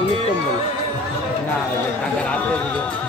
উনির কম্বল না টাকার হাতে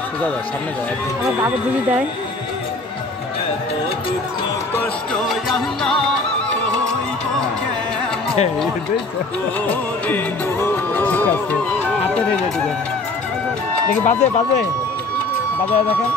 সোজা যায় সামনে যায় আমার বাবুর দিদি দেয় ঠিক আছে হাতে নিয়ে যেতে দেন দেখি বাজে বাজে বাজায় দেখেন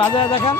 বাজায় দেখেন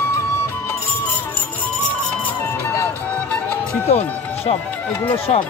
পিতল সব এগুলো সব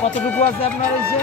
কতটুকু আছে আপনার এসে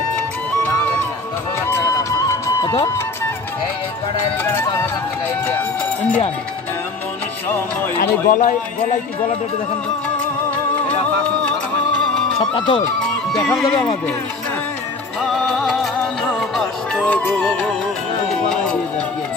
কত ইন্ডিয়ান আর এই গলায় গলায় কি গলাটা একটু দেখান তো সব পাথর দেখান যাবে আমাদের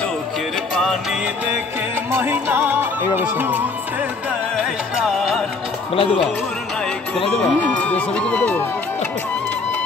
চোখের পানি দেখে মহিলা এইভাবে শুনবো বলে দেবো বলে দেবো ছবি তুলে দেবো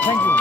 থ্যাংক ইউ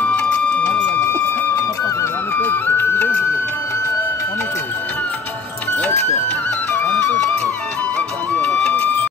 অনেক